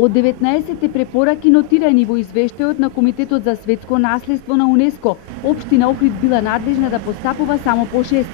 Од 19 препораки нотирани во извештајот на Комитетот за светско наследство на УНЕСКО, општина Охрид била надлежна да постапува само по 6.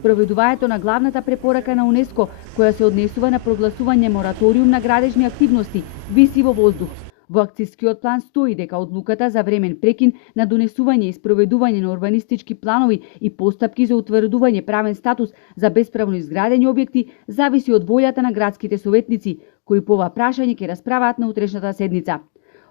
Спроведувањето на главната препорака на УНЕСКО, која се однесува на прогласување мораториум на градежни активности, виси во воздух. Во акцискиот план стои дека одлуката за времен прекин на донесување и спроведување на урбанистички планови и постапки за утврдување правен статус за бесправно изградени објекти зависи од волјата на градските советници, кои по ова прашање ќе расправаат на утрешната седница.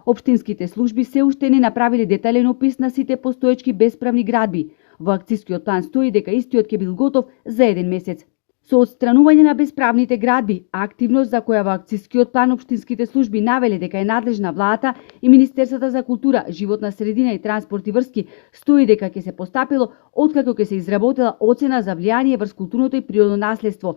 Општинските служби се уште не направиле детален опис на сите постоечки бесправни градби. Во акцискиот план стои дека истиот ќе бил готов за 1 месец. Со отстранување на бесправните градби, активност за која во акцискиот план општинските служби навеле дека е надлежна владата и Министерството за култура, животна средина и транспорт и врски, стои дека ќе се постапило откако ќе се изработила оцена за влијание врз културното и природно наследство,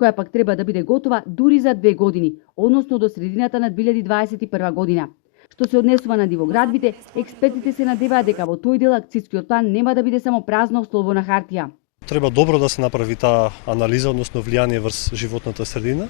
која пак треба да биде готова дури за 2 години, односно до средината на 2021 година. Што се однесува на дивоградбите, експертите се надеваат дека во тој дел акцискиот план нема да биде само празно слово на хартија. Треба добро да се направи таа анализа, односно влијание врз животната средина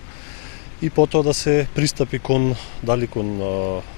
и потоа да се пристапи кон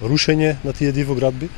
рушење на тие дивоградби,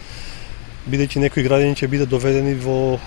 бидејќи некои градини ќе бидат доведени во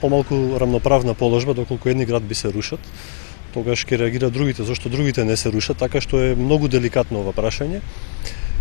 помалку рамноправна положба доколку едни градби се рушат. Тогаш ќе реагираат другите, зашто другите не се рушат, така што е многу деликатно ова прашање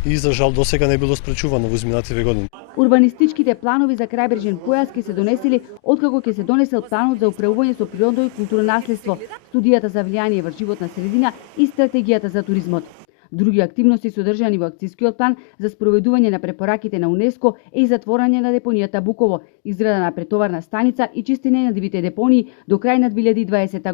и за жал досега не било спречувано во изминативе години. Урбанистичките планови за крајбрежен појас ќе се донесели откако ќе се донесел планот за управување со природно и културно наследство, студијата за влијание врз животна средина и стратегијата за туризмот. Други активности содржани во акцискиот план за спроведување на препораките на УНЕСКО е и затворање на депонијата Буково, изграда на претоварна станица и чистење на дивите депонии до крај на 2020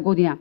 година.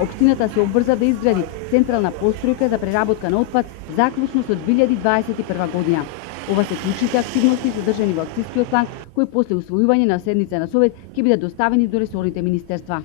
Општината се обврза да изгради централна постројка за преработка на отпад заклучно со 2021 година. Ова се клучните активности содржани во акцискиот план, кои после усвојување на седница на Совет ќе бидат доставени до ресорните министерства.